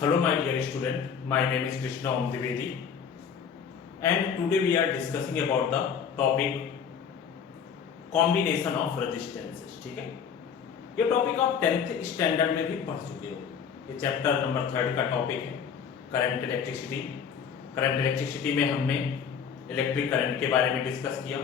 Hello my dear student, my name is Krishna Om Dwivedi and today we are discussing about the topic combination of resistances. ठीक है, ये topic आप 10th standard में भी पढ़ चुके हो। ये चैप्टर नंबर 3 का टॉपिक है करंट इलेक्ट्रिसिटी। करंट इलेक्ट्रिसिटी में हमने इलेक्ट्रिक करंट के बारे में डिस्कस किया,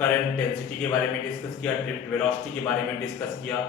करंट डेंसिटी के बारे में डिस्कस किया, ड्रिफ्ट वेलोसिटी के बारे में डिस्कस किया,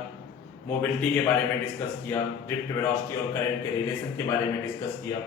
मोबिलिटी के बारे में डिस्कस किया, ड्रिफ्ट वेलोसिटी और करंट के रिलेशन के बारे में डिस्कस किया।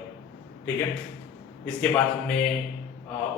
ठीक है, इसके बाद हमने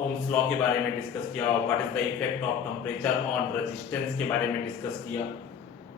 ओम्स लॉ के बारे में डिस्कस किया, what is the effect of temperature on resistance के बारे में डिस्कस किया,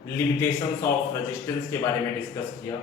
लिमिटेशंस ऑफ रेजिस्टेंस के बारे में डिस्कस किया।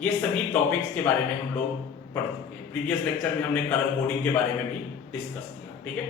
ये सभी टॉपिक्स के बारे में हम लोग पढ़ चुके हैं। प्रीवियस लेक्चर में हमने कलर कोडिंग के बारे में भी डिस्कस किया। ठीक है,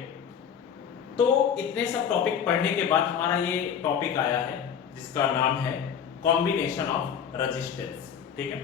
तो इतने सब टॉपिक पढ़ने के बाद हमारा ये टॉपिक आया है जिसका नाम है कॉम्बिनेशन ऑफ रेजिस्टेंस। ठीक है,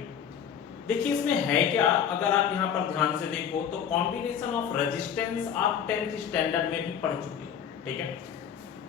देखिए इसमें है क्या, अगर आप यहां पर ध्यान से देखो तो कॉम्बिनेशन ऑफ रेजिस्टेंस आप 10th स्टैंडर्ड में भी पढ़ चुके हो। ठीक है,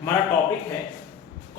हमारा टॉपिक है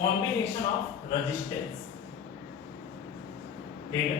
कॉम्बिनेशन ऑफ रेजिस्टेंस। ठीक है,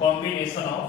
कॉम्बिनेशन ऑफ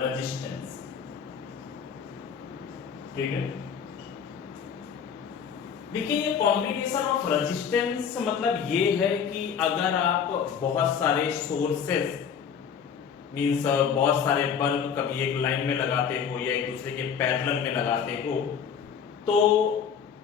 रेजिस्टेंस। ठीक है, देखिए ये कॉम्बिनेशन ऑफ रेजिस्टेंस मतलब ये है कि अगर आप बहुत सारे सोर्सेस मींस बहुत सारे बल्ब कभी एक लाइन में लगाते हो या एक दूसरे के पैरेलल में लगाते हो तो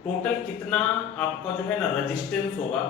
टोटल कितना आपका जो है ना रेजिस्टेंस होगा,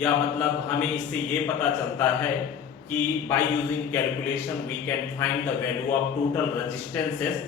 या मतलब हमें इससे ये पता चलता है कि by using calculation we can find the value of total resistances.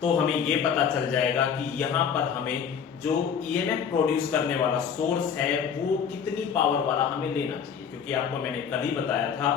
तो हमें ये पता चल जाएगा कि यहाँ पर हमें जो ईएमएफ प्रोड्यूस करने वाला सोर्स है वो कितनी पावर वाला हमें लेना चाहिए, क्योंकि आपको मैंने कल ही बताया था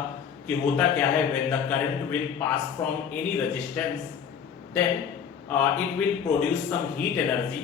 कि होता क्या है, when the current will pass from any resistance then it will produce some heat energy,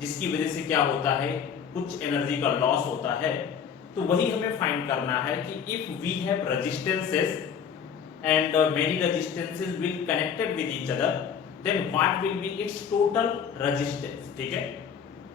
जिसकी वजह से क्या होता है, कुछ एनर्जी का लॉस होता है। तो वही हमें फाइंड करना है कि if we have resistances and many resistances will connected with each other then what will be its total resistance। ठीक है,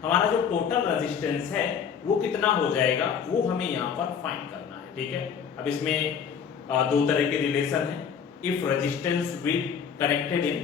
हमारा जो टोटल रेजिस्टेंस है वो कितना हो जाएगा वो हमें यहाँ पर फाइंड करना है। ठीक है, अब इसमें दो तरह के रिलेशन है, if resistance will connected in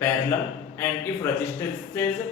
parallel and if resistances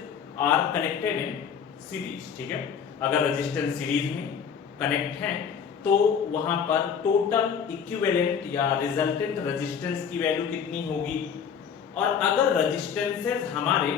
are connected in series. ठीक है, अगर रेजिस्टेंस सीरीज में कनेक्ट है तो वहां पर टोटल इक्विवेलेंट या रिजल्टेंट रेजिस्टेंस की वैल्यू कितनी होगी, और अगर रेजिस्टेंसेस हमारे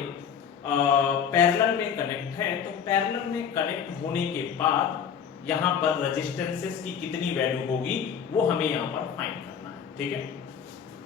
पैरेलल में कनेक्ट है तो पैरेलल में कनेक्ट होने के बाद यहाँ पर रेजिस्टेंसेस की कितनी वैल्यू होगी वो हमें यहाँ पर फाइंड करना है। ठीक है,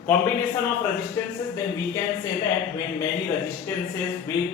combination of resistances then we can say that when many resistances will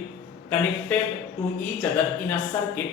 connected to each other in a circuit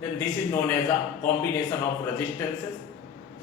then this is known as a combination of resistances.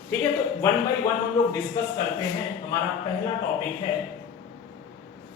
ठीक है, तो वन बाय वन हम लोग discuss करते हैं। हमारा पहला topic है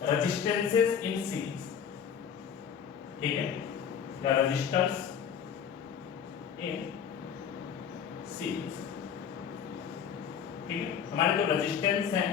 रेजिस्टेंसेस इन सीरीज। ठीक है, द रेजिस्टर्स इन सीरीज। ठीक है, हमारे जो रेजिस्टेंस हैं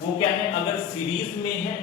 वो क्या है, अगर सीरीज में है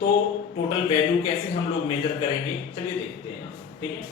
तो टोटल वैल्यू कैसे हम लोग मेजर करेंगे, चलिए देखते हैं। ठीक है,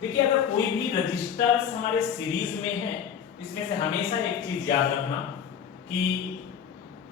देखिए अगर कोई भी रेजिस्टर्स हमारे सीरीज में है, इसमें से हमेशा एक चीज याद रखना कि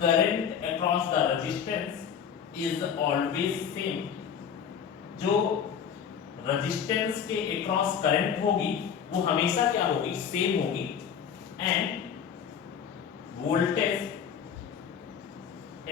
current across the resistance is always same। जो रेजिस्टेंस के across करंट होगी वो हमेशा क्या होगी, सेम होगी, and voltage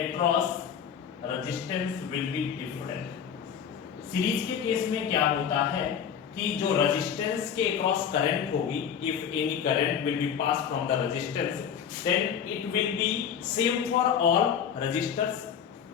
across resistance will be different. Series के केस में क्या होता है कि जो रेजिस्टेंस के अक्रॉस करंट होगी, if any current will be pass from the resistance then it will be same for all resistors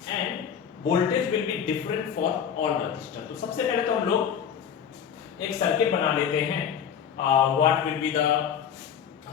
and voltage will be different for all resistor. तो सबसे पहले तो हम लोग एक सर्किट बना लेते हैं, what will be the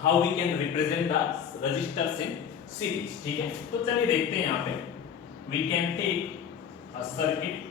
how we can represent the resistors in series. ठीक है, तो चलिए देखते हैं। यहाँ पे we can take a circuit,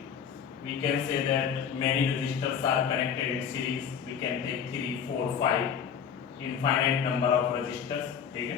we can say that many resistors are connected in series, we can take 3 4 5 infinite number of resistors। ठीक है,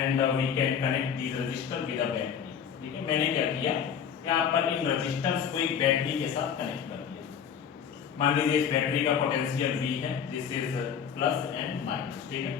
and we can connect these resistors with a battery। ठीक है, मैंने क्या किया, यहाँ पर इन resistors को एक बैटरी के साथ कनेक्ट कर दिया। मान लीजिए इस बैटरी का पोटेंशियल V है, this is plus and minus, ठीक है।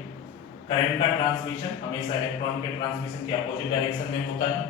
करंट का ट्रांसमिशन हमेशा इलेक्ट्रॉन के ट्रांसमिशन के अपोजिट डायरेक्शन में होता है।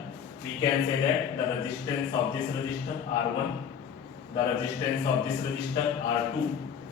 We can say that the resistance of this resistor R1, the resistance of this resistor R2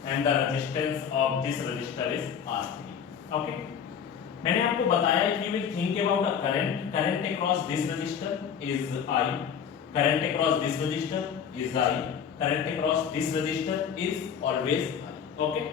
and the resistance of this resistor is R3। Okay, मैंने आपको बताया कि you will think about a current, current across this resistor is I, current across this resistor is I, current across this resistor is always I. Okay,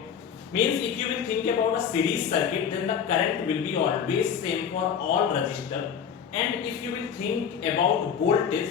means if you will think about a series circuit, then the current will be always same for all resistor, and if you will think about voltage,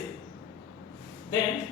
then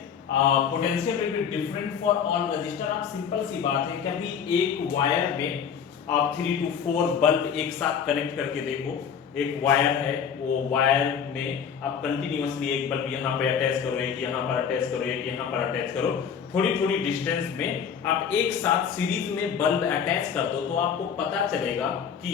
potential will be different for all resistor। आप simple सी बात है, कभी एक wire में आप 3 to 4 bulb एक साथ connect करके देखो। एक वायर है, वो वायर में आप कंटिन्यूअसली एक बल्ब यहाँ पे अटैच करो, एक यहाँ पर अटैच करो, एक यहाँ पर अटैच करो, थोड़ी थोड़ी डिस्टेंस में आप एक साथ सीरीज में बल्ब अटैच कर दो, तो आपको पता चलेगा कि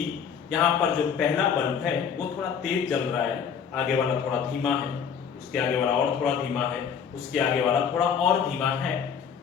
यहाँ पर जो पहला बल्ब है वो थोड़ा तेज जल रहा है, आगे वाला थोड़ा धीमा है, उसके आगे वाला और थोड़ा धीमा है, उसके आगे वाला थोड़ा और धीमा है।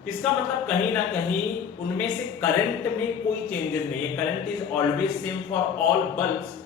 इसका मतलब कहीं ना कहीं उनमें से करंट में कोई चेंजेस नहीं है। Current is always same for all bulbs,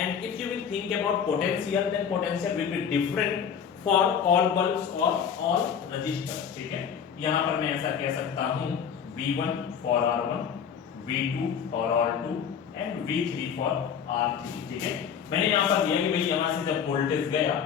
and if you will think about potential, then potential will be different for all bulbs or all resistors, ठीक है। यहाँ पर मैं ऐसा कह सकता हूँ V1 for R1, V2 for R2 and V3 for R3, ठीक है। मैंने यहाँ पर दिया कि भाई यहाँ से जब वोल्टेज गया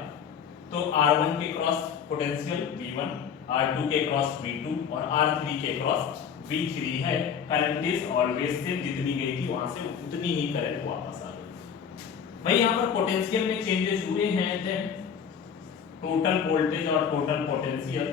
तो R1 के क्रॉस पोटेंशियल V1, R2 के क्रॉस V2 और R3 के क्रॉस V3 है। करंट इज ऑलवेज सेम, जितनी गई थी वहां से उतनी ही करंट वापस आ गई। भाई यहाँ पर पोटेंशियल में चेंजेस हुए हैं, देन टोटल वोल्टेज और टोटल पोटेंशियल,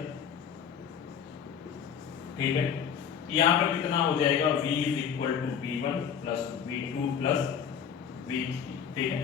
ठीक है। यहाँ पर कितना हो जाएगा, V is equal to V1 plus V2 plus V3, ठीक है।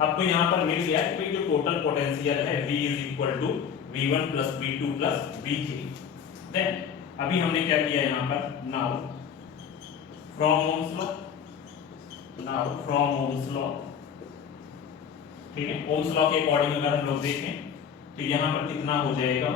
आपको यहाँ पर मिल गया कि भाई जो टोटल पोटेंशियल है V is equal to V1 plus V2 plus V3। Then अभी हमने क्या किया यहाँ पर, now from Ohm's law, now from Ohm's law, ठीक है। ओम्स लॉ के अकॉर्डिंग अगर हम लोग देखें तो यहाँ पर कितना हो जाएगा,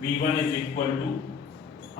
V1 is equal to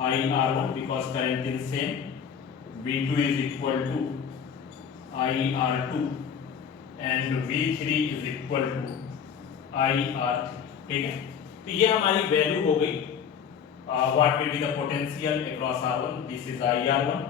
IR1 because current is same, V2 is equal to IR2 and V3 is equal to IR3, ठीक है। तो ये हमारी वैल्यू हो गई, what will be the potential across R1, this is IR1,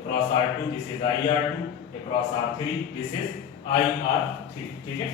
across R2 this is IR2, across R3 this is IR3, ठीक है।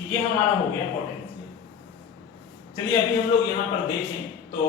ये हमारा हो गया पोटेंशियल। चलिए अभी हम लोग यहाँ पर देखें तो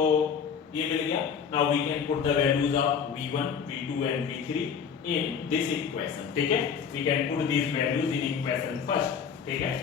ये मिल गया। Now we can put the values of V1, V2 and V3 in this equation, ठीक है। We can put these values in equation first, ठीक है।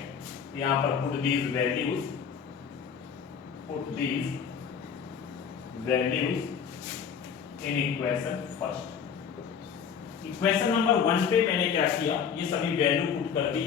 यहाँ पर put these values, put these values in equation first. Equation number 1 पे मैंने क्या किया, ये सभी वैल्यू पुट कर दी।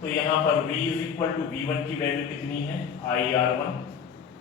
तो यहाँ पर V is equal to V1 की वैल्यू कितनी है IR1,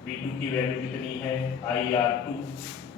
V2 की वैल्यू कितनी है IR2,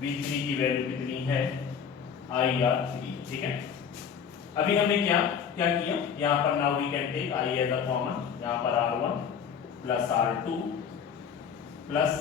V3 की वैल्यू कितनी है IR3, ठीक है। अभी हमने क्या क्या किया, यहाँ पर now we can take I as a common, यहाँ पर R1 plus R2 plus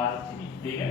R3, ठीक है।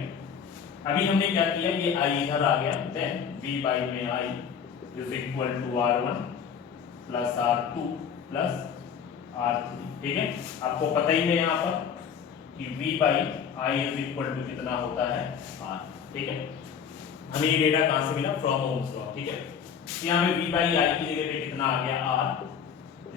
अभी हमने क्या किया, ये I इधर आ गया, देन V बाई में I is equal to R1 plus R2 plus R3, ठीक है। आपको पता ही है यहाँ पर कि V by I is equal to कितना होता है R, ठीक है। हमें ये डेटा कहाँ से मिला, फ्रॉम ओम्स लॉ, ठीक है। यहाँ में V बाई I की जगह पे कितना आ गया, R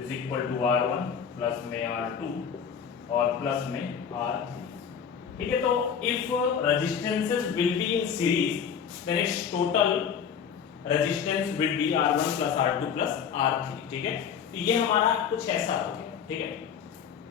is equal to R1 plus में R2 और प्लस में R3, ठीक है। तो if resistances will be in series then its total resistance will be R1 plus R2 plus R3, ठीक है। तो ये हमारा कुछ ऐसा हो गया, ठीक है।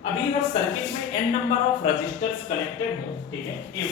अभी अगर सर्किट में n number of resistors connected हो, ठीक है, if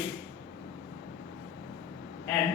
n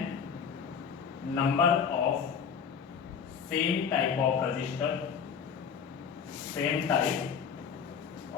number of same type of resistor, same type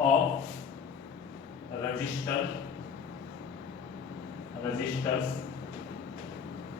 of resistors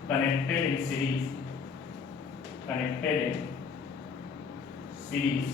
connected in series,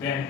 then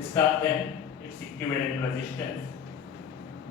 इसका then its equivalent resistance,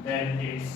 then its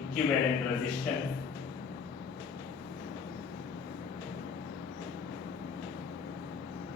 equivalent resistance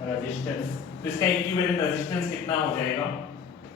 resistance, तो इसका equivalent resistance कितना हो जाएगा,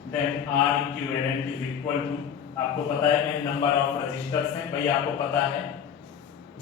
then R equivalent is equal to, आपको पता है n number of resistors हैं भाई, आपको पता है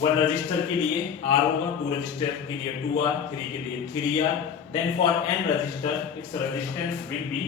1 रजिस्टर के लिए R होगा, 2 रजिस्टर के लिए 2R, 3 के लिए 3R, then for n resistor its resistance will be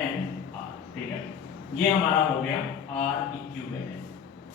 NR, ठीक है। ये हमारा हो गया R इक्विवेलेंट,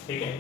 ठीक है।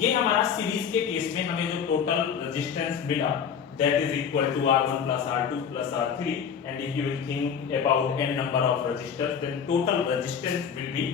ये हमारा सीरीज के केस में हमें जो टोटल रेजिस्टेंस मिला that is equal to R1 plus R2 plus R3, and if you will think about n number of resistors then total resistance will be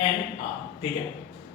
NR, ठीक है।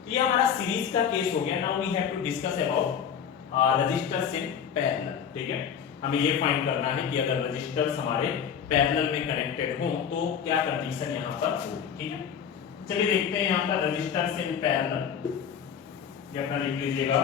ये हमारा सीरीज का केस हो गया। Now we have to discuss about resistors in parallel, ठीक है। हमें ये फाइंड करना है कि अगर रेजिस्टर्स हमारे पैरेलल में कनेक्टेड हो तो क्या कंडीशन यहाँ पर होगी, ठीक है। चलिए देखते हैं यहाँ पर रेजिस्टर्स इन पैरेलल, ये अपना लिख लीजिएगा।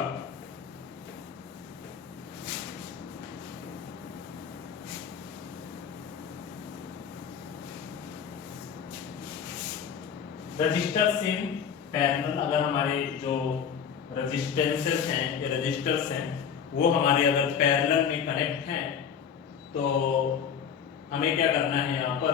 रेजिस्टर्स इन पैरेलल, अगर हमारे जो रेजिस्टेंसेस हैं या रेजिस्टर्स हैं वो हमारे अगर पैरेलल में कनेक्ट हैं तो हमें क्या करना है, यहाँ पर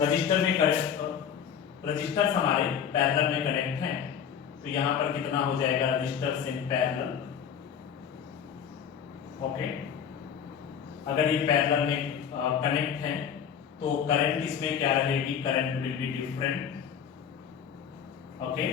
रजिस्टर में कनेक्ट, रजिस्टर्स हमारे पैरेलल में कनेक्ट हैं तो यहाँ पर कितना हो जाएगा रजिस्टर्स इन पैरेलल, ओके। अगर ये पैरेलल में कनेक्ट हैं तो करंट इसमें क्या रहेगी, current will be different, okay.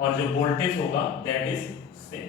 और जो वोल्टेज होगा दैट इज सेम,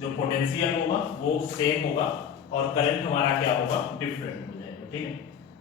जो पोटेंशियल होगा वो सेम होगा और करंट हमारा क्या होगा, डिफरेंट हो जाएगा, ठीक है।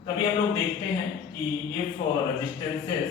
तभी हम लोग देखते हैं कि if resistances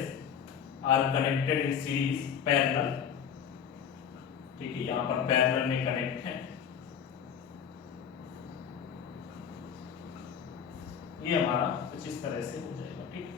are connected in series parallel, ठीक है, यहाँ पर पैरेलल में कनेक्ट है, ये हमारा कुछ इस तरह से हो जाएगा, ठीक।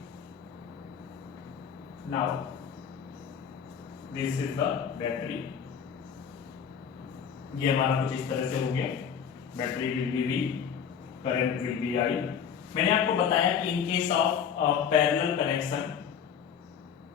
Now this is the battery, ये हमारा कुछ इस तरह से हो गया। Battery will be V, current will B I। मैंने आपको बताया कि in case of parallel connection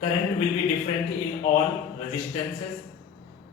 current will be different in all resistances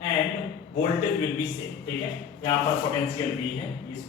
and voltage will be same, ठीक है। यहाँ पर पोटेंशियल V है, इस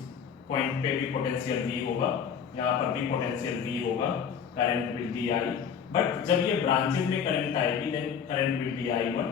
पॉइंट पे भी पोटेंशियल V होगा, यहाँ पर भी पोटेंशियल V होगा, current will B I। But जब ये ब्रांचेस में करंट आएगी then current will B I1,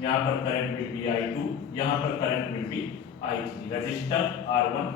यहाँ पर करंट विल बी I2, यहाँ पर current will B I3, register R1,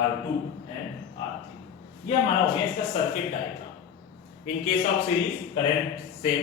R2 and R3। ये हमारा हो गया इसका circuit diagram. In case of series current same,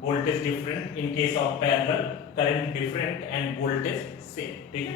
voltage different, in case of parallel current different end voltage same, ठीक है।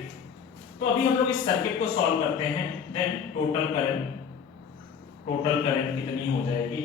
तो अभी हम लोग इस सर्किट को सॉल्व करते हैं, देन टोटल करंट कितनी हो जाएगी,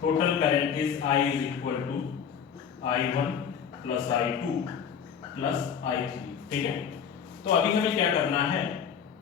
total current is I is equal to I1 plus I2 plus I3, ठीक है। तो अभी हमें क्या करना है,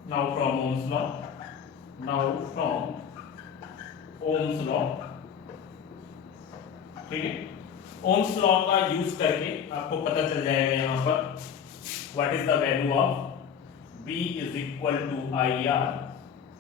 नाउ फ्रॉम ओम्स लॉ, ठीक है। ओम्स लॉ का यूज करके आपको पता चल जाएगा यहाँ पर what is the value of V is equal to IR,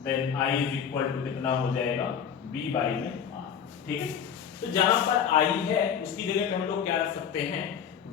then I is equal to कितना हो जाएगा V बाई में R, ठीक है। तो जहां पर I है उसकी जगह पे हम लोग क्या रख सकते हैं,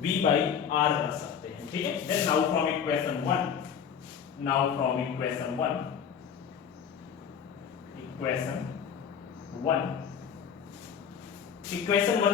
V बाई R रख सकते हैं, ठीक है। देन नाउ फ्रॉम इक्वेशन 1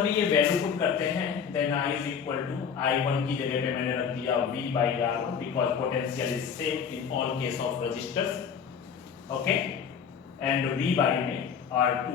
में ये वैल्यू पुट करते हैं, then I is equal to I1 की जगह पे मैंने रख दिया V by R1 because potential is same in all case of resistors, okay. And V by में R2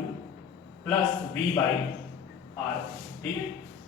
plus V by R3, ठीक है।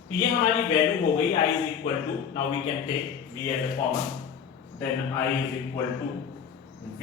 तो ये हमारी वैल्यू हो गई I is equal to, now we can take V as a common, then I is equal to V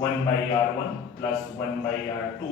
1 by R1 plus 1 by R2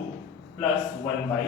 plus 1 by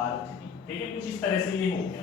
R3, ठीक है। कुछ इस तरह से ये हो गया।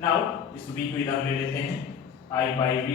नाउ इस V को इधर ले लेते हैं, I by V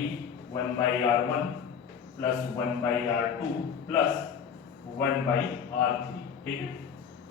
1 by R1 plus 1 by R2 plus 1 by R3, ठीक है।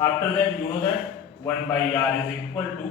After that you know that 1 by R is equal to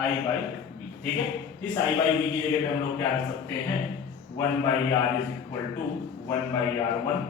I by V, ठीक है। इस I बाई V की जगह पे हम लोग क्या रख सकते हैं, 1 by R is equal to 1 by R1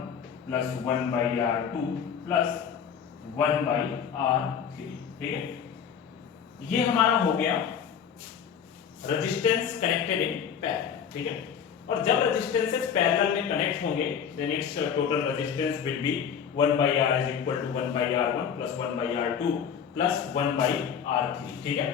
plus 1 by R2 plus 1 by R3, ठीक है। ये हमारा हो गया रेजिस्टेंस कनेक्टेड इन पैरेलल, ठीक है। और जब रेजिस्टेंसेस पैरेलल में कनेक्ट होंगे then its total resistance will be 1 by R is equal to 1 by R1 plus 1 by R2 plus 1 by R3, ठीक है।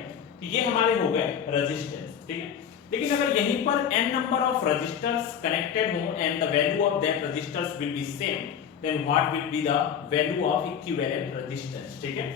तो ये हमारे हो गए रेजिस्टेंस, ठीक है। लेकिन अगर यहीं पर n number of resistors connected हो and the value of that resistors will be same, then what will be the value of equivalent resistance, ठीक है।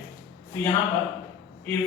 तो यहां पर if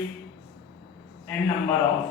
n number of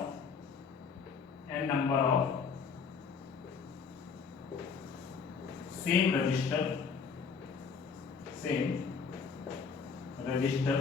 same resistor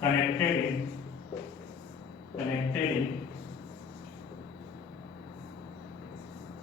connected in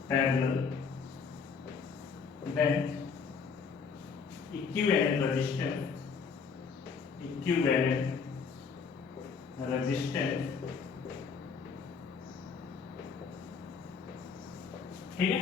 parallel, then equivalent resistance ठीक है।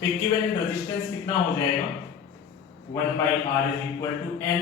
तो equivalent resistance कितना हो जाएगा 1 by R is equal to n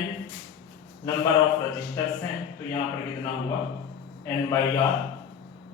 number of resistors हैं, तो यहाँ पर कितना हुआ n by R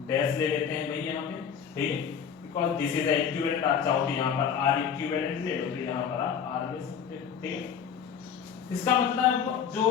डैश ले लेते हैं भाई यहाँ पे, ठीक है, बिकॉज दिस इज इक्विवेलेंट। आप चाहो तो यहाँ पर R इक्विवेलेंट ले लो, तो यहाँ पर आप R ले सकते हो, ठीक है। इसका मतलब जो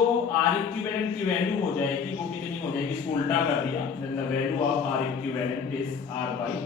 R इक्विवेलेंट की वैल्यू हो जाएगी वो कितनी हो जाएगी, इसको उल्टा कर दिया, then the value of R equivalent is R by n,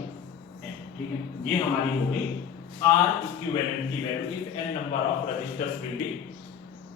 ठीक है। ये हमारी हो गई R इक्विवेलेंट की value if n number of resistors will be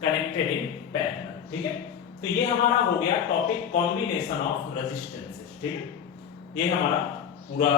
connected in parallel, ठीक है। तो ये हमारा हो गया टॉपिक कॉम्बिनेशन ऑफ रेजिस्टेंसेस, ठीक है। ये हमारा पूरा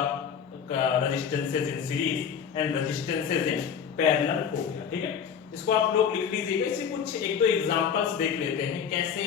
resistances in series and resistances in parallel हो गया, ठीक है। इसको आप लोग लिख लीजिएगा। इसे कुछ एक दो एग्जांपल्स देख लेते हैं कैसे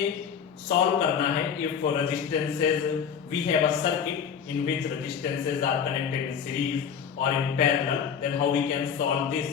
सॉल्व करना है। If resistances we have a circuit in which resistances are connected in series और in parallel, then how we can solve this.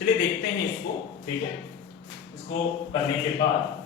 चलिए देखते हैं इसको, ठीक है। इसको करने के बाद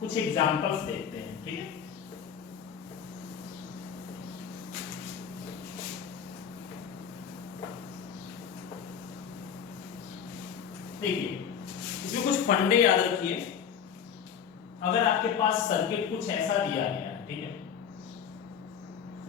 कुछ एग्जांपल्स देखते हैं, ठीक है। देखिए इसमें कुछ फंडे याद रखिए। अगर आपके पास सर्किट कुछ ऐसा दिया गया है, ठीक है,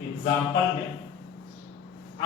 एग्जांपल में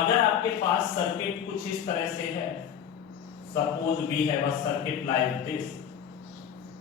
अगर आपके पास सर्किट कुछ इस तरह से है, suppose we have a circuit like this,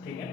ठीक है,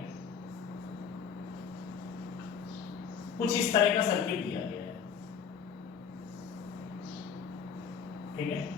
कुछ इस तरह का सर्किट दिया गया है, ठीक है।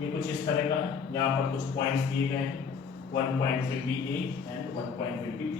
ये कुछ इस तरह का है, यहाँ पर कुछ पॉइंट्स दिए गए हैं, 1 point will be A and 1 point will be B।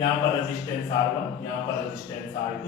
यहाँ पर रेजिस्टेंस R1, यहाँ पर रेजिस्टेंस R2,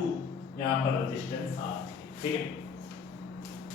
यहाँ पर रेजिस्टेंस R3, ठीक है।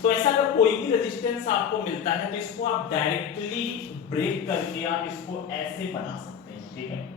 तो ऐसा अगर कोई भी रेजिस्टेंस आपको मिलता है तो इसको आप डायरेक्टली ब्रेक करके आप इसको ऐसे बना सकते हैं, ठीक है।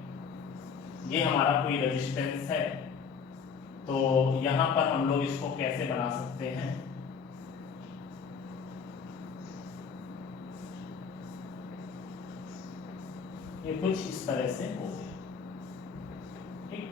ये हमारा कोई रेजिस्टेंस है, तो यहाँ पर हम लोग इसको कैसे बना सकते हैं, ये कुछ इस तरह से हो गया, ठीक।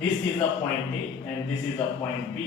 This is a point A and this is a point B।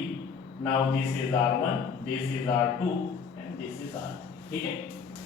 Now this is R1, this is R2 and this is R3, ठीक है।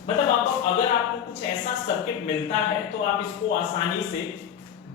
मतलब आप अगर आपको कुछ ऐसा सर्किट मिलता है तो आप इसको आसानी से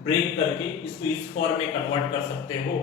ब्रेक करके इसको इस फॉर्म में कन्वर्ट कर सकते हो,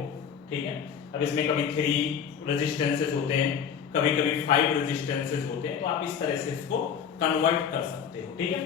ठीक है। अब इसमें कभी 3 रेजिस्टेंसेस होते हैं, कभी कभी 5 रेजिस्टेंसेस होते हैं, तो आप इस तरह से इसको कन्वर्ट कर सकते हो, ठीक है।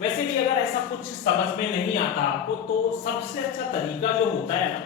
वैसे भी अगर ऐसा कुछ समझ में नहीं आता आपको तो सबसे अच्छा तरीका जो होता है ना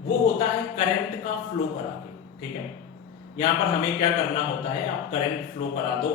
वो होता है करंट का फ्लो करा के, ठीक है। यहाँ पर हमें क्या करना होता है, आप करंट फ्लो करा दो,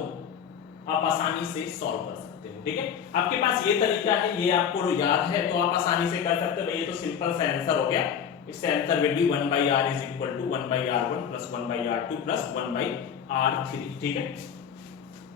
आप आसानी से सॉल्व कर सकते हो, ठीक है। आपके पास ये तरीका है, ये आपको याद है तो आप आसानी से कर सकते हो। भाई ये तो सिंपल सा आंसर हो गया। इससे answer will be 1 by R is equal to 1 by R1 plus 1 by R2 plus 1 by R3, ठीक है।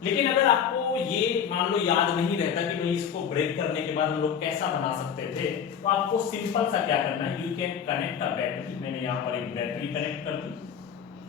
लेकिन अगर आपको ये मान लो याद नहीं रहता कि भाई इसको ब्रेक करने के बाद हम लोग कैसा बना सकते थे, तो आपको सिंपल सा क्या करना है, you can connect a battery. मैंने यहाँ पर एक बैटरी कनेक्ट कर दी,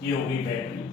ये हो गई बैटरी।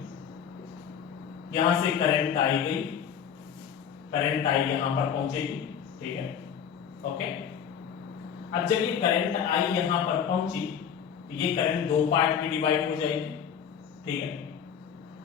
यहां से करंट आई गई, करंट आई यहां पर पहुंचेगी, ठीक है, ओके। अब जब ये करंट आई यहां पर पहुंची तो ये करंट 2 पार्ट में डिवाइड हो जाएगी, ठीक है।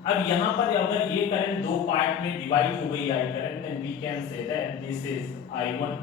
अब यहां पर अगर ये करंट 2 पार्ट में डिवाइड हो गई I current, then we can say that this is I1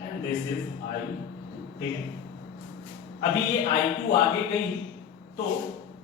and this is I2, ठीक है। अभी ये I2 आगे गई तो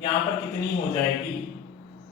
यहां पर कितनी हो जाएगी,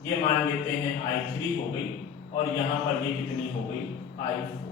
ये मान लेते हैं I3 हो गई, और यहां पर ये कितनी हो गई I4,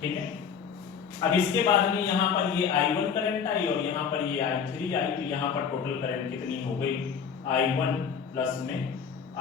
ठीक है। अब इसके बाद में यहां पर ये I1 करंट आई और यहां पर ये I3 आई, तो यहां पर टोटल करंट कितनी हो गई I1 प्लस में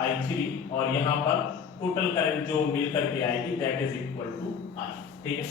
I3, और यहां पर टोटल करंट जो मिल करके आएगी that is equal to I, ठीक है।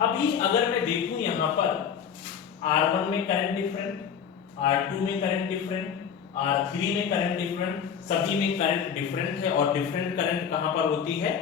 अभी अगर मैं देखूं यहां पर R1 में करंट डिफरेंट, R2 में करंट डिफरेंट, R3 में करंट डिफरेंट, सभी में करंट डिफरेंट है, और डिफरेंट करंट कहां पर होती है,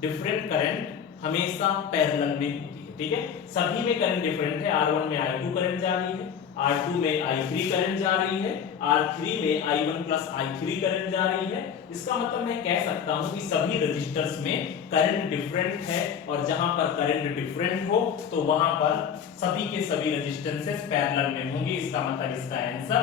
डिफरेंट करंट हमेशा पैरेलल में होती है, ठीक है। सभी में करंट डिफरेंट है, R1 में I2 करंट जा रही है, R2 में I3 करंट जा रही है, R3 में I1 प्लस I3 करंट जा रही है। इसका मतलब मैं कह सकता हूं कि सभी रजिस्टर्स में करंट डिफरेंट है, और जहां पर करंट डिफरेंट हो तो वहां पर सभी के सभी रेजिस्टेंसेस पैरेलल में होंगे। इसका मतलब इसका answer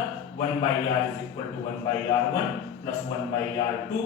1/R is equal to 1/R1 plus 1/R2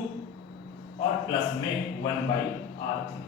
और प्लस में 1/R3,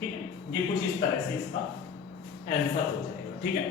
ठीक है। ये कुछ इस तरह से इसका आंसर हो जाएगा, ठीक है।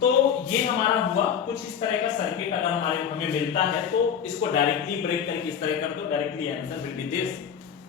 तो ये हमारा हुआ कुछ इस तरह का सर्किट। अगर हमें मिलता है तो इसको डायरेक्टली ब्रेक करके इस तरह कर दो, directly answer will be this,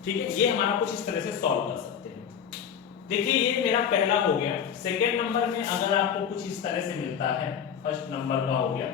ठीक है। ये हमारा कुछ इस तरह से सॉल्व कर सकते हैं। देखिए ये मेरा पहला हो गया। सेकंड नंबर में अगर आपको कुछ इस तरह से मिलता है, फर्स्ट नंबर का हो गया।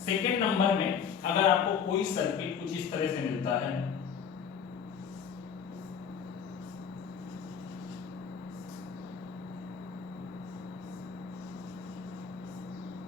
सेकंड नंबर में अगर आपको कोई सर्किट कुछ इस तरह से मिलता है,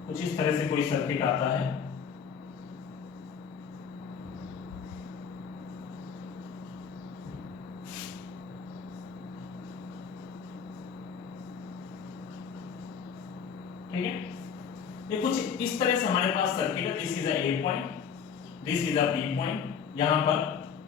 कुछ इस तरह से कोई सर्किट आता है, ठीक है। ये कुछ इस तरह से हमारे पास सर्किट है। This is a A point, this is a B point. यहां पर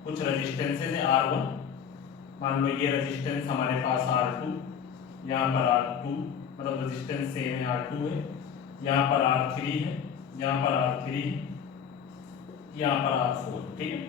कुछ रेजिस्टेंसेस है R1, मान लो ये रेजिस्टेंस हमारे पास R2, यहां पर R2 मतलब रेजिस्टेंस सेम है, R2 है, यहां पर R3 है, यहां पर R3 है, यहां पर R4, ठीक है।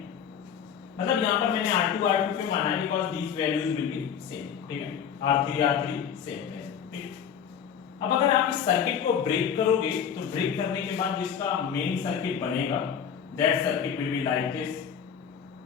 मतलब यहां पर मैंने R2 क्यों माना है, because these values will be same, ठीक है। R3 सेम है, ठीक है। अब अगर आप इस सर्किट को ब्रेक करोगे तो ब्रेक करने के बाद जो इसका मेन सर्किट बनेगा that circuit will be like this.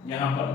यहां पर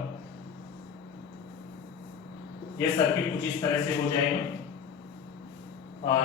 ये सर्किट कुछ इस तरह से हो जाएगा।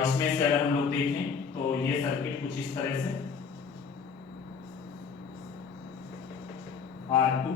इसमें से अगर हम लोग देखें तो ये सर्किट कुछ इस तरह से R2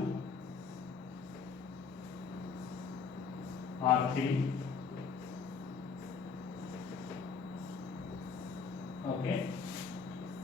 R3 okay,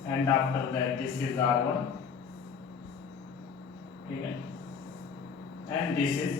and after that this is R1, ठीक है, and this is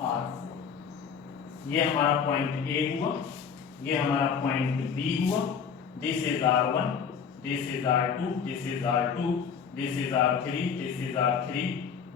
R4। ये हमारा पॉइंट A हुआ, ये हमारा पॉइंट B हुआ। This is R1, this is R2, this is R2, this is R3, this is R3,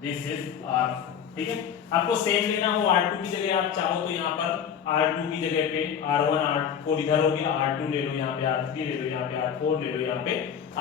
this is R4, ठीक है। आपको सेम लेना हो R2 की जगह आप चाहो तो यहाँ पर R2 की जगह पे R1 R4 इधर हो गया, R2 ले लो, यहाँ पे R3 ले लो, यहाँ पे R4 ले लो, यहाँ पे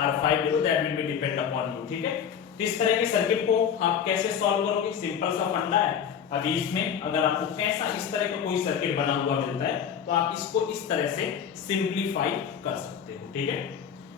R5 ले लो, that will be depend upon you, ठीक है। तो इस तरह के सर्किट को आप कैसे सॉल्व करोगे, सिंपल सा फंडा है। अभी इसमें अगर आपको कैसा इस तरह का कोई सर्किट बना हुआ मिलता है तो आप इसको इस तरह से सिंपलीफाई कर सकते हो, ठीक है।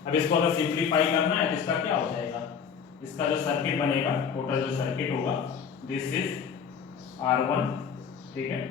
अब इसको अगर सिंपलीफाई करना है तो इसका क्या हो जाएगा, इसका जो सर्किट बनेगा, टोटल जो सर्किट होगा, दिस इज R1, ठीक है।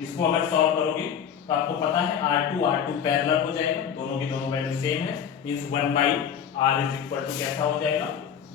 इसको अगर सॉल्व करोगे तो आपको पता है R2 पैरेलल हो जाएगा, दोनों की दोनों वैल्यू सेम है, means 1/R is equal to कैसा हो जाएगा,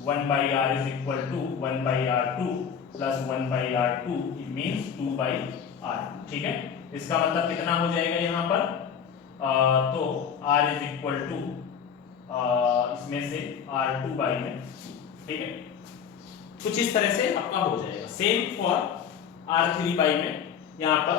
1/R is equal to 1/R2 plus 1/R2, it means 2/R2, ठीक है। इसका मतलब कितना हो जाएगा यहाँ पर, तो R इज इक्वल टू इसमें से R2 बाई में, ठीक है। कुछ इस तरह से आपका हो जाएगा। सेम फॉर R3 बाई में, यहाँ पर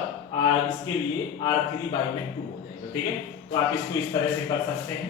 इसके लिए R3 बाई में 2 हो जाएगा, ठीक है। तो आप इसको इस तरह से कर सकते हैं,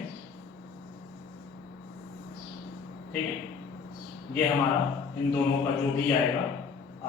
ठीक है। ये हमारा इन दोनों का जो भी आएगा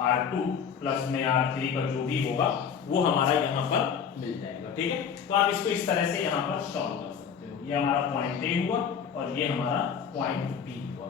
R2 प्लस में R3 का जो भी होगा वो हमारा यहाँ पर मिल जाएगा, ठीक है। तो आप इसको इस तरह से यहाँ पर सॉल्व कर सकते हो। ये हमारा पॉइंट A हुआ और ये हमारा पॉइंट B हुआ।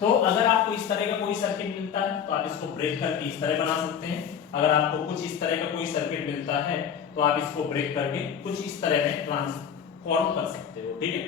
तो अगर आपको इस तरह का कोई सर्किट मिलता है तो आप इसको ब्रेक करके इस तरह बना सकते हैं। अगर आपको कुछ इस तरह का कोई सर्किट मिलता है तो आप इसको ब्रेक करके कुछ इस तरह में ट्रांसफॉर्म कर सकते हो, ठीक है।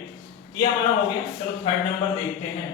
ये हमारा हो गया। चलो थर्ड नंबर देखते हैं।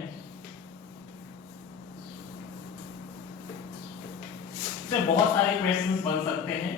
इसमें बहुत सारे क्वेश्चंस बन सकते हैं,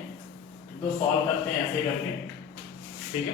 तो सॉल्व करते हैं ऐसे करके, ठीक है।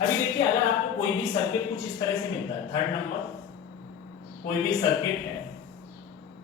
अभी देखिए अगर आपको कोई भी सर्किट कुछ इस तरह से मिलता है, थर्ड नंबर, कोई भी सर्किट है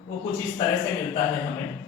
वो कुछ इस तरह से मिलता है हमें,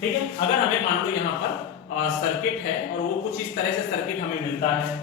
ठीक है। अगर हमें मान लो यहाँ पर सर्किट है और वो कुछ इस तरह से सर्किट हमें मिलता है,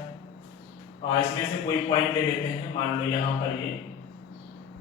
इसमें से कोई पॉइंट ले लेते हैं, मान लो यहाँ पर ये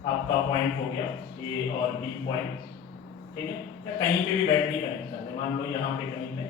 आपका पॉइंट हो गया ए और बी पॉइंट, ठीक है, या कहीं पे भी बैटरी कनेक्ट कर दे, मान लो यहाँ पे कहीं पे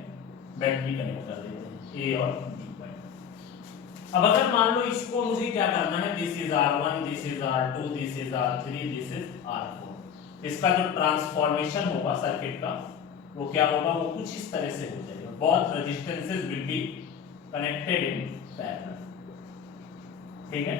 बैटरी कनेक्ट कर देते हैं ए और बी पॉइंट। अब अगर मान लो इसको मुझे क्या करना है, this is R1, this is R2, this is R3, this is R4, इसका जो ट्रांसफॉर्मेशन होगा सर्किट का वो क्या होगा, वो कुछ इस तरह से हो जाएगा, both resistances will be connected in parallel, ठीक है।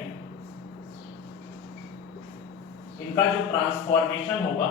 इनका जो ट्रांसफॉर्मेशन होगा,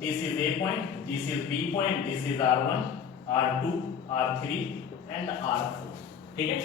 this is A point, this is B point, this is R1, R2, R3 and R4, ठीक है।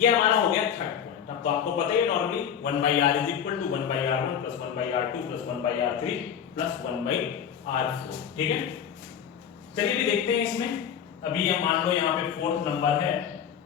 ये हमारा हो गया थर्ड पॉइंट। अब तो आपको पता ही है normally 1/R is equal to 1/R1 plus 1/R2 plus 1/R3 plus 1/R4, ठीक है। चलिए भी देखते हैं इसमें, अभी हम मान लो यहाँ पे फोर्थ नंबर है,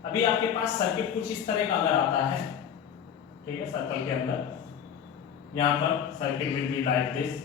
अभी आपके पास सर्किट कुछ इस तरह का अगर आता है, ठीक है, सर्कल के अंदर यहाँ पर circuit will be like this,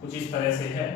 कुछ इस तरह से है,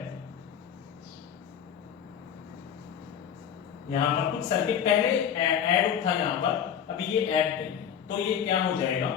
यहाँ पर कुछ सर्किट पहले ऐड था यहाँ पर, अभी ये ऐड नहीं है, तो ये क्या हो जाएगा,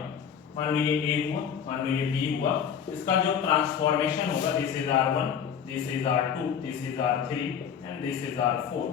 मान लो ये ए हुआ, मान लो ये बी हुआ, इसका जो ट्रांसफॉर्मेशन होगा, this is R1, this is R2, this is R3 and this is R4,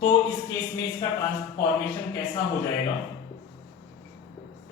तो इस केस में इसका ट्रांसफॉर्मेशन कैसा हो जाएगा,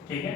ठीक है,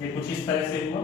ये कुछ इस तरह से हुआ,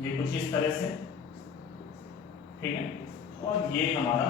ये कुछ इस तरह से, ठीक है, और ये हमारा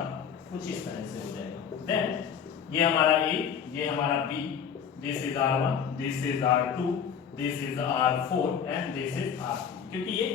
कुछ इस तरह से हो जाएगा। देन ये हमारा ए, ये हमारा B, this is R1, this is R2, this is R4 and this is R3, क्योंकि ये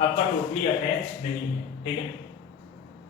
आपका टोटली अटैच नहीं है, ठीक है।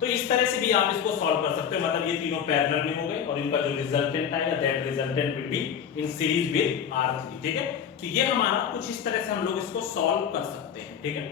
तो इस तरह से भी आप इसको सॉल्व कर सकते हो, मतलब ये तीनों पैरेलल में हो गए और इनका जो रिजल्टेंट आएगा that resultant will be in series with R3, ठीक है। तो ये हमारा कुछ इस तरह से हम लोग इसको सॉल्व कर सकते हैं, ठीक है।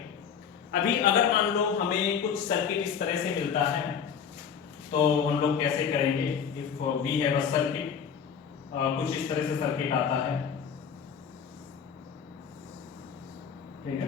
अभी अगर मान लो हमें कुछ सर्किट इस तरह से मिलता है तो हम लोग कैसे करेंगे, if we have a circuit, कुछ इस तरह से सर्किट आता है, ठीक है,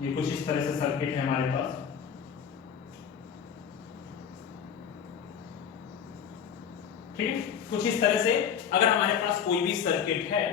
ये कुछ इस तरह से सर्किट है हमारे पास, ठीक है। कुछ इस तरह से अगर हमारे पास कोई भी सर्किट है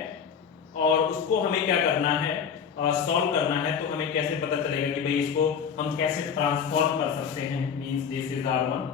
और उसको हमें क्या करना है, सॉल्व करना है, तो हमें कैसे पता चलेगा कि भाई इसको हम कैसे ट्रांसफॉर्म कर सकते हैं, means this is R1,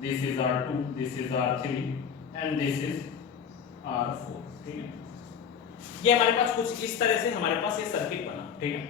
this is R2, this is R3 and this is R4, ठीक है। ये हमारे पास कुछ इस तरह से हमारे पास ये सर्किट बना, ठीक है।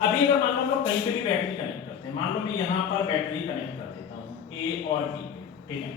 अभी अगर मान लो हम लोग कहीं पे भी बैटरी कनेक्ट करते हैं, मान लो मैं यहाँ पर बैटरी कनेक्ट कर देता हूँ ए और बी पे, ठीक है।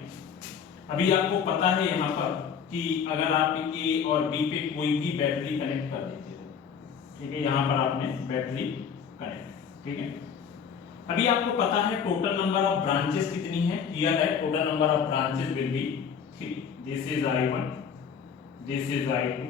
अभी आपको पता है यहाँ पर कि अगर आप ए और बी पे कोई भी बैटरी कनेक्ट कर देते हो, ठीक है, यहाँ पर आपने बैटरी कनेक्ट, ठीक है। अभी आपको पता है टोटल नंबर ऑफ ब्रांचेस कितनी है, हियर है total number of branches will be 3, this is I1, this is I2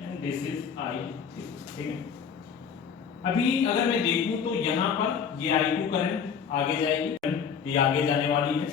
and this is I3, ठीक है। अभी अगर मैं देखूं तो यहाँ पर ये I2 करंट आगे जाएगी, ये आगे जाने वाली है,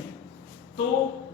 तो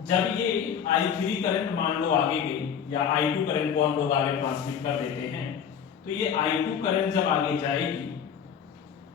जब ये I3 करंट मान लो आगे गई या I2 करंट को हम लोग आगे ट्रांसमिट कर देते हैं, तो ये I2 करंट जब आगे जाएगी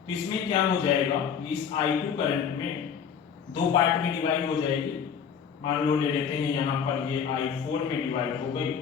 तो इसमें क्या हो जाएगा, इस I2 करंट में दो पार्ट में डिवाइड हो जाएगी, मान लो ले लेते हैं यहाँ पर ये I4 में डिवाइड हो गई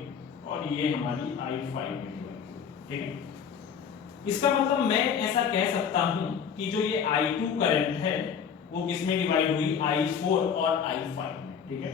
और ये हमारी I5 में डिवाइड हो गई, ठीक है। इसका मतलब मैं ऐसा कह सकता हूं कि जो ये I2 करंट है वो किसमें डिवाइड हुई, I4 और I5 में, ठीक है।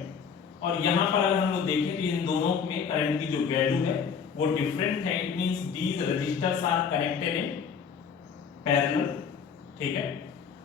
और यहाँ पर अगर हम लोग देखें तो इन दोनों में करंट की जो वैल्यू है वो डिफरेंट है, it means these resistors are connected in parallel, ठीक है।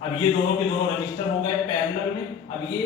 अब ये दोनों के दोनों रजिस्टर हो गए पैरेलल में, अब ये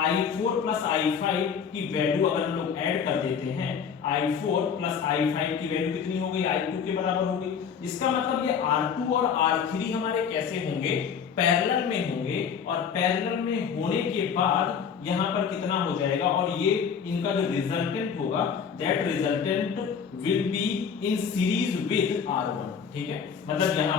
I4 प्लस I5 की वैल्यू अगर हम लोग ऐड कर देते हैं I4 प्लस I5 की वैल्यू कितनी हो गई, I2 के बराबर हो गई। इसका मतलब ये R2 और R3 हमारे कैसे होंगे, पैरेलल में होंगे, और पैरेलल में होने के बाद यहां पर कितना हो जाएगा, और ये इनका जो रिजल्टेंट होगा that resultant will be in series with R1, ठीक है। मतलब यहां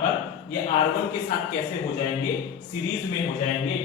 पर ये R1 के साथ कैसे हो जाएंगे, सीरीज में हो जाएंगे।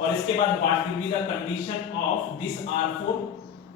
और इसके बाद what will be the condition of this R4,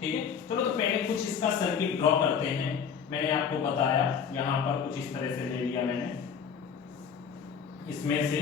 ठीक है। चलो तो पहले कुछ इसका सर्किट ड्रॉ करते हैं। मैंने आपको बताया यहां पर कुछ इस तरह से ले लिया मैंने, इसमें से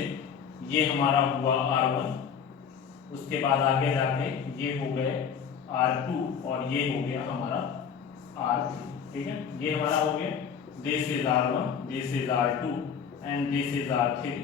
ये हमारा हुआ R1, उसके बाद आगे जाके ये हो गए R2 और ये हो गया हमारा R3, ठीक है। ये हमारा हो गया, this is R1, this is R2 and this is R3।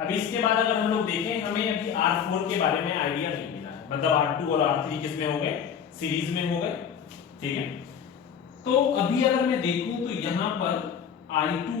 अभी इसके बाद अगर हम लोग देखें, हमें अभी R4 के बारे में आइडिया नहीं मिला है, मतलब R2 और R3 किस में हो गए, सीरीज में हो गए, ठीक है। तो अभी अगर मैं देखूं तो यहां पर I2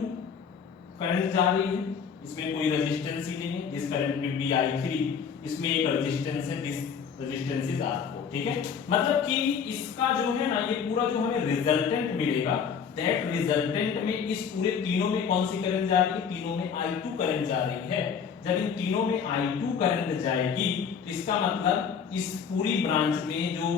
करंट जा रही है, इसमें कोई रेजिस्टेंस ही नहीं है, this current will B I3, इसमें एक रेजिस्टेंस है, दिस रेजिस्टेंस इज R4, ठीक है। मतलब कि इसका जो है ना, ये पूरा जो हमें रिजल्टेंट मिलेगा दैट रिजल्टेंट में इस पूरे तीनों में कौन सी करंट जा रही है, तीनों में I2 करंट जा रही है। जब इन तीनों में I2 करंट जाएगी तो इसका मतलब इस पूरी ब्रांच में जो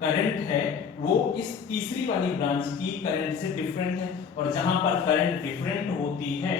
करंट है वो इस तीसरी वाली ब्रांच की करंट से डिफरेंट है, और जहां पर करंट डिफरेंट होती है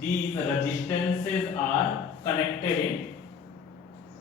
these resistances are connected in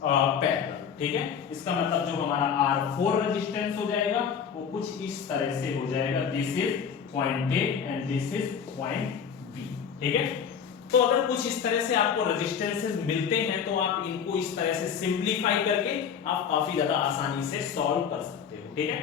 parallel, ठीक है। इसका मतलब जो हमारा R4 रेजिस्टेंस हो जाएगा वो कुछ इस तरह से हो जाएगा, this is point A and this is point B, ठीक है। तो अगर कुछ इस तरह से आपको रेजिस्टेंसेस मिलते हैं तो आप इनको इस तरह से सिंपलीफाई करके आप काफी ज्यादा आसानी से सॉल्व कर सकते हो, ठीक है।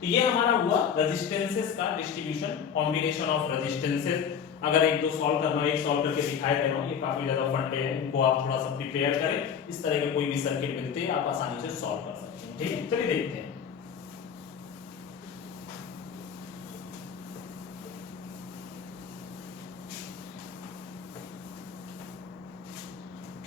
तो ये हमारा हुआ रेजिस्टेंसेस का डिस्ट्रीब्यूशन, कॉम्बिनेशन ऑफ रेजिस्टेंसेस। अगर एक दो सॉल्व करना हो, एक सॉल्व करके दिखाई दे रहा हूं, ये काफी ज्यादा फंडे है, इनको आप थोड़ा सा प्रिपेयर करें, इस तरह के कोई भी सर्किट मिलते हैं आप आसानी से सॉल्व कर सकते हैं, ठीक है। चलिए देखते हैं।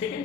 ठीक है,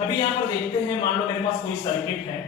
अभी यहां पर देखते हैं, मान लो मेरे पास कोई सर्किट है,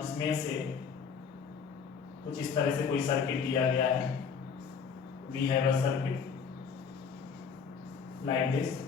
इसमें से कुछ इस तरह से कोई सर्किट दिया गया है, we have a circuit like this,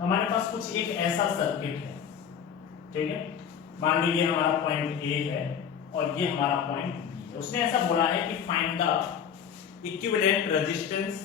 हमारे पास कुछ एक ऐसा सर्किट है, ठीक है। मान लीजिए हमारा पॉइंट ए है और ये हमारा पॉइंट बी है। उसने ऐसा बोला है कि find the equivalent resistance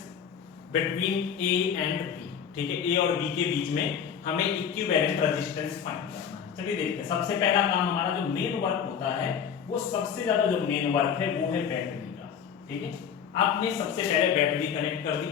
between A and B, ठीक है। ए और बी के बीच में हमें इक्विवेलेंट रेजिस्टेंस फाइंड करना है। चलिए देखते हैं। सबसे पहला काम हमारा जो मेन वर्क होता है, वो सबसे ज्यादा जो मेन वर्क है वो है बैटरी का, ठीक है। आपने सबसे पहले बैटरी कनेक्ट कर दी।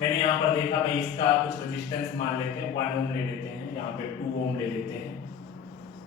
मैंने यहाँ पर देखा भाई इसका कुछ रेजिस्टेंस मान लेते हैं, 1 ओम ले लेते हैं, यहाँ पे 2 ओम ले लेते हैं,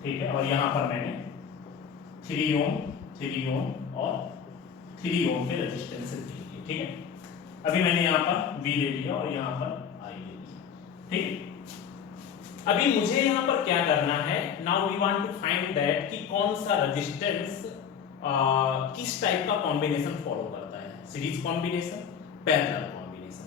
ठीक है। और यहाँ पर मैंने 3 ओम और 3 ओम के रेजिस्टेंस ले लिए, ठीक है। अभी मैंने यहाँ पर V ले लिया और यहाँ पर I ले लिया, ठीक है। अभी मुझे यहाँ पर क्या करना है, now we want to find that कि कौन सा रेजिस्टेंस किस टाइप का कॉम्बिनेशन फॉलो करता है, सीरीज कॉम्बिनेशन, पैरेलल,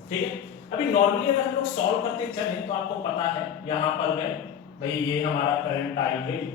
ठीक है। अभी नॉर्मली अगर हम लोग सॉल्व करते चले तो आपको पता है, यहां पर गए भाई, ये हमारा करंट आई गई,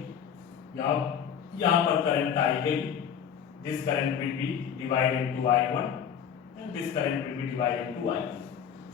यहां पर करंट आई गई, this current will B divided into I1 and this current will B divided into I2,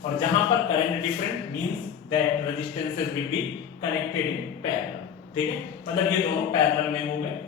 और जहां पर current different means that resistances will be connected in parallel, ठीक है। मतलब ये दोनों पैरेलल में हो गए।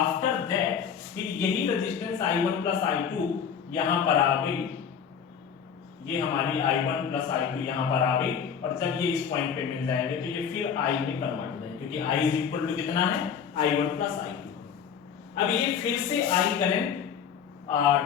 आफ्टर दैट फिर यही रेजिस्टेंस I1 प्लस I2 यहां पर आ गई, ये हमारी I1 प्लस I2 यहाँ पर आ गई, और जब ये इस पॉइंट पे मिल जाएंगे तो ये फिर I में कन्वर्ट हो जाएंगे, क्योंकि I इज इक्वल टू कितना है, I1 प्लस I2। अब ये फिर से I करंट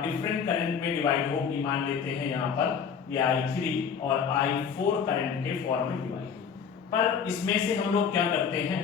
डिफरेंट करंट में डिवाइड होगी, मान लेते हैं यहाँ पर ये I3 और I4 करंट के फॉर्म में डिवाइड। पर इसमें से हम लोग क्या करते हैं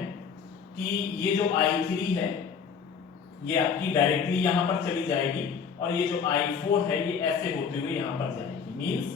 कि ये जो I3 है ये आपकी डायरेक्टली यहाँ पर चली जाएगी और ये जो I4 है ये ऐसे होते हुए यहाँ पर जाएगी। मींस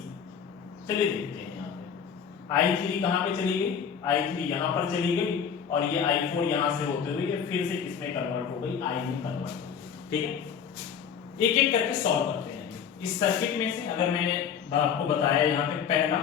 चलिए देखते हैं यहाँ पे I3 कहाँ पे चली गई, I3 यहाँ पर चली गई और ये I4 यहाँ से होते हुए ये फिर से किसमें कन्वर्ट हो गई, I में कन्वर्ट हो गई। ठीक है, एक एक करके सॉल्व करते हैं। इस सर्किट में से अगर मैंने आपको बताया यहाँ पे पहला,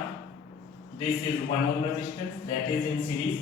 this is 1 ohm resistance that is in series,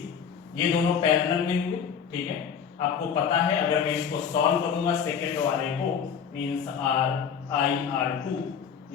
ये दोनों पैरेलल में हुए। ठीक है, आपको पता है अगर मैं इसको सॉल्व करूंगा सेकंड वाले को, means R2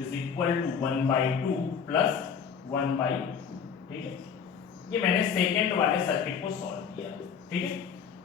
is equal to 1/2 plus 1/2। ठीक है, ये मैंने सेकंड वाले सर्किट को सॉल्व किया। ठीक है,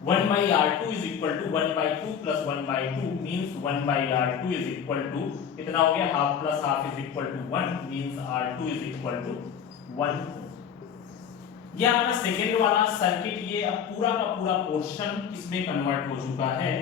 1/R2 is equal to 1/2 plus 1/2 means 1/R2 is equal to कितना हो गया, half plus half is equal to 1 means R2 is equal to 1। ये हमारा सेकंड वाला सर्किट, ये अब पूरा का पूरा पोर्शन किसमें कन्वर्ट हो चुका है,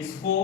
इसको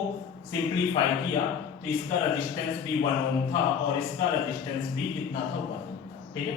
सिंपलीफाई किया तो इसका रेजिस्टेंस भी 1 ओम था और इसका रेजिस्टेंस भी कितना था, 1 ओम था। ठीक है,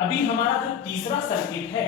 अभी हमारा जो तीसरा सर्किट है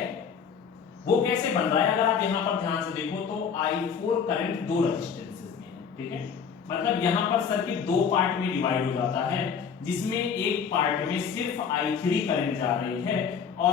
वो कैसे बन रहा है, अगर आप यहाँ पर ध्यान से देखो तो I4 करंट दो रेजिस्टेंसेस में है। ठीक है, मतलब यहाँ पर सर्किट दो पार्ट में डिवाइड हो जाता है, जिसमें एक पार्ट में सिर्फ I3 करंट जा रही है और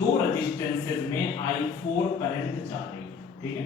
दो रेजिस्टेंसेस में I4 करंट जा रही है। ठीक है,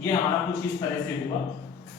ये हमारा कुछ इस तरह से हुआ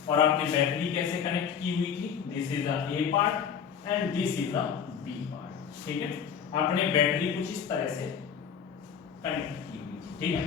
और आपने बैटरी कैसे कनेक्ट की हुई थी, this is a A part and this is a B part. ठीक है, आपने बैटरी कुछ इस तरह से कनेक्ट की हुई थी। ठीक है,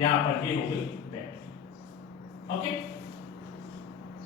यहां पर ये हो गई बैटरी। ओके,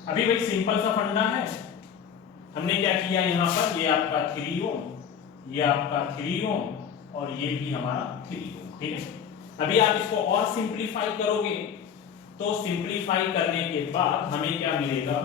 अभी भाई सिंपल सा फंडा है, हमने क्या किया यहाँ पर, ये आपका 3 ओम, ये आपका 3 ओम और ये भी हमारा 3 ओम। ठीक है, अभी आप इसको और सिंपलीफाई करोगे तो सिंपलीफाई करने के बाद हमें क्या मिलेगा,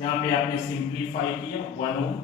यहाँ पे आपने सिंपलीफाई किया 1 ओम,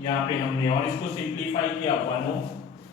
यहाँ पे हमने और इसको सिंपलीफाई किया 1 ओम,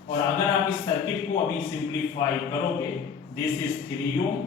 और अगर आप इस सर्किट को अभी सिंपलीफाई करोगे, दिस इज 3 ओम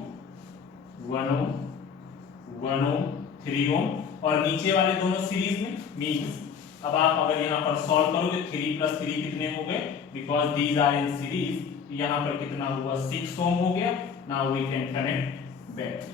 1 ओम 1 ओम 3 ओम और नीचे वाले दोनों सीरीज में, मींस अब आप अगर यहाँ पर सॉल्व करोगे 3 + 3 कितने हो गए, because these are in series, यहाँ पर कितना हुआ 6 ओम हो गया। Now we can connect battery.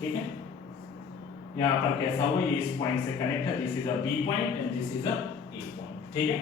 ठीक है, यहाँ पर कैसा हुआ, ये इस पॉइंट से कनेक्ट है, this is a B point and this is a A point. ठीक है,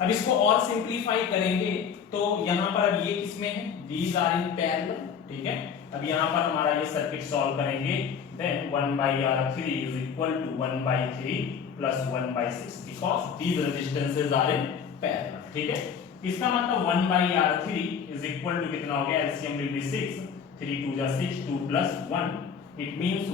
अब इसको और सिंपलीफाई करेंगे तो यहाँ पर अब ये किसमें है, दीज आर इन पैरेलल। ठीक है, अब यहाँ पर हमारा ये सर्किट सॉल्व करेंगे, then 1/R3 is equal to 1/3 plus 1/6 because these resistances are in parallel. ठीक है, इसका मतलब 1/R3 इज इक्वल टू कितना हो गया, एलसीएम विल बी 6, 3 2 जा 6, 2 + 1, it means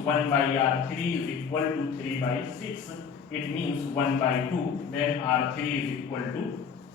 1/R3 is equal to 3/6, it means 1/2, then R3 is equal to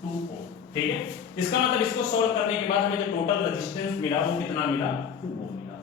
2 ohm. ठीक है, इसका मतलब इसको सॉल्व करने के बाद हमें जो टोटल रेजिस्टेंस मिला वो कितना मिला, 2 ओम मिला।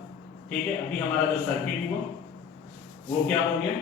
ठीक है, अभी हमारा जो सर्किट हुआ वो क्या हो गया,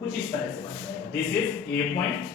कुछ इस तरह से बन जाएगा, this is A point,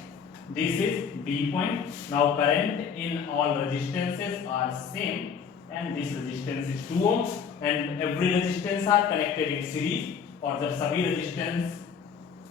this is B point. Now current in all resistances are same and this resistance is 2 ohm and every resistance are connected in series, और जब सभी resistance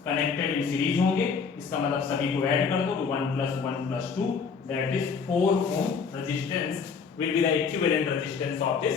connected in series होंगे इसका मतलब सभी को add कर दो तो 1 + 1 + 2 that is 4 ohm resistance will be the equivalent resistance of this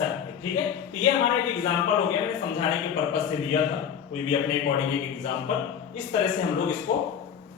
circuit। ठीक है, तो ये हमारा एक एग्जांपल हो गया, मैंने समझाने के पर्पस से लिया था, कोई भी अपने अकॉर्डिंग एक एग्जांपल, इस तरह से हम लोग इसको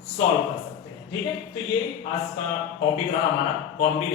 सॉल्व कर सकते हैं। ठीक है, तो ये आज का टॉपिक रहा हमारा कॉम्बिनेशन।